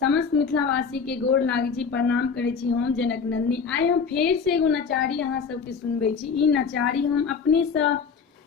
समस्त मिथिलावासी के गोर लागे छी, प्रणाम करे छी। हम जनक नंदिनी आइ हम फेर से एगो नचारी अहाँ सबके सुनबे छी। ई नचारी हम अपने से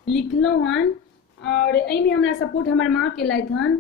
लिखलहुँ हन और एहिमे हमरा सपोर्ट हमर माँ केलथि हन।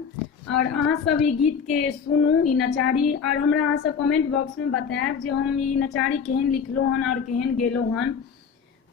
और अहाँ सब ई गीत के सुनू, ई नचारी, और हमरा अहाँ सब कमेंट बॉक्स में बताएब जे हम ई नचारी केहन लिखलहुँ हन और केहन गेलहुँ हन।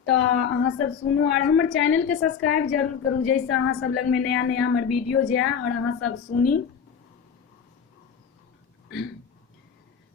तो अहाँ सब सुनू और हमर चैनल के सब्सक्राइब जरूर करू, जैसे अहाँ सब लग में नया नया हमर वीडियो जाए और अहाँ सब सुनी।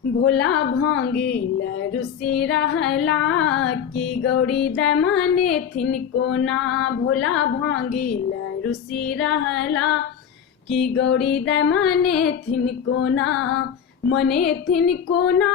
भोला भांगिल रुसी रहला की गौरी दमने थिनको ना। भोला भांगिल रुसी रहला की गौरी दमने थिनको ना। मने थिनको ना,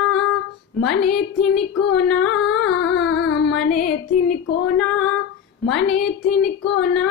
मने थिनको ना, मने थिनको ना, मने थिनको ना।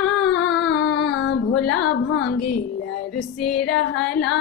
भोला भांगिल रुसी रहला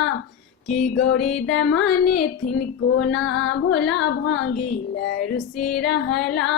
की गौरी दमने थिनको ना। भोला भांगिल रुसी रहला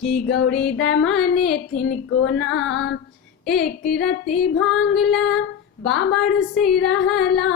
की गौरी दमने थिनको ना। एक रति भांगला बाबा रुसी रहला,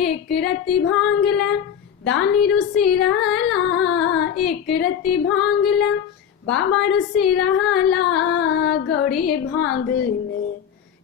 एक रति भांगला दानी रुसी रहला, एक रति भांगला बाबा रुसी रहला।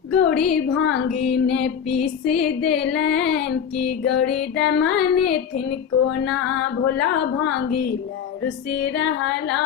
गौरी भांगी ने पीस देलन की गौरी दमने थिनको ना। भोला भांगिल रुसी रहला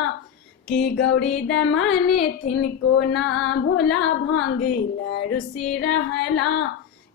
की गौरी दमने थिनको ना। भोला भांगिल रुसी रहला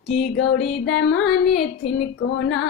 की गौरी दमने थिनको ना।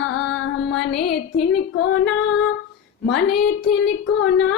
मने थिनको ना, मने थिनको ना,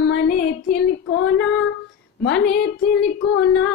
मने थिनको ना, मने थिनको ना।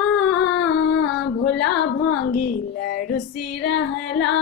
भोला भांगिल रुसी रहला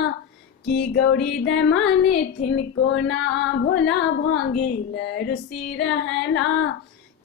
की गौरी दमने थिनको ना। भोला भांगिल रुसी रहला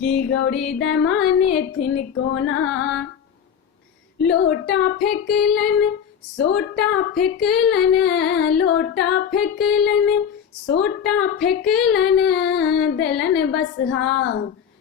की गौरी दमने थिनको ना। लोटा फेंकलन सोटा फेंकलन, लोटा फेंकलन सोटा फेंकलन।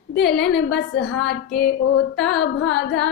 देलन बसहा के ओता भागा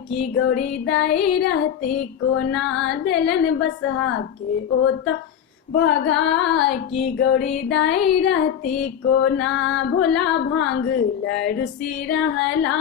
की गौरी दाई रहती को ना। देलन बसहा के ओता भागा की गौरी दाई रहती को ना। भोला भांगिल रुसी रहला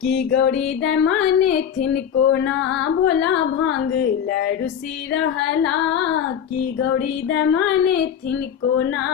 की गौरी दमने थिनको ना। भोला भांगिल रुसी रहला की गौरी दमने थिनको ना।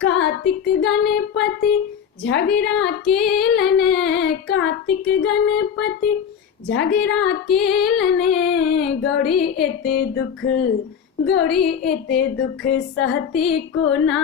कार्तिक गणपति झगड़ा केलन, कार्तिक गणपति झगड़ा केलन। गौरी एते दुख सहती को ना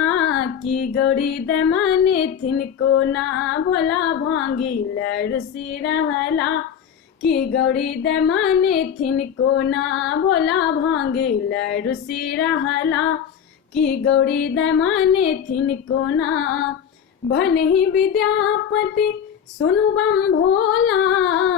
की गौरी दमने थिनको ना। भोला भांगिल रुसी रहला की गौरी दमने थिनको ना। भोला भांगिल रुसी रहला की गौरी दमने थिनको ना। भनहि विद्यापति सुनु बम भोला,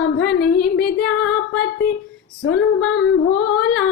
भनहि विद्यापति सुनु बम भोला।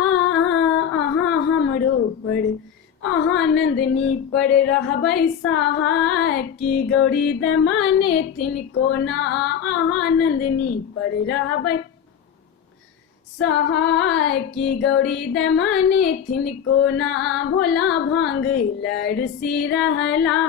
अहाँ हमरो पर, अहाँ नंदनी पर रहबै सहाय की गौरी दमने थिनको ना। अहाँ नंदनी पर रहबै सहाय की गौरी दमने थिनको ना। भोला भांगिल रुसी रहला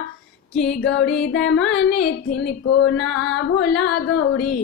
की गौरी दमने थिनको ना। भोला गौरी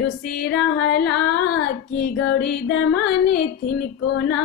रुसी रहला की गौरी दमने थिनको ना।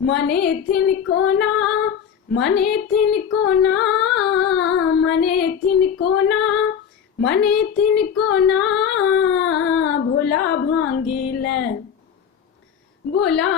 मने थिनको ना, मने थिनको ना, मने थिनको ना, मने थिनको ना। भोला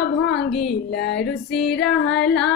भांगिल रुसी रहला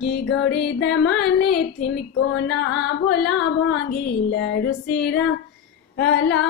की गौरी दमने थिनको ना। भोला भांगिल रुसी रहला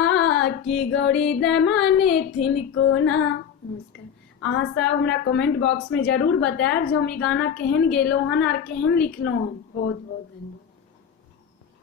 की गौरी दमने थिनको ना। नमस्कार। अहाँ सब हमरा कमेंट बॉक्स में जरूर बताएब जे हम ई गाना केहन गेलहुँ हन और केहन लिखलहुँ हन। बहुत बहुत धन्यवाद।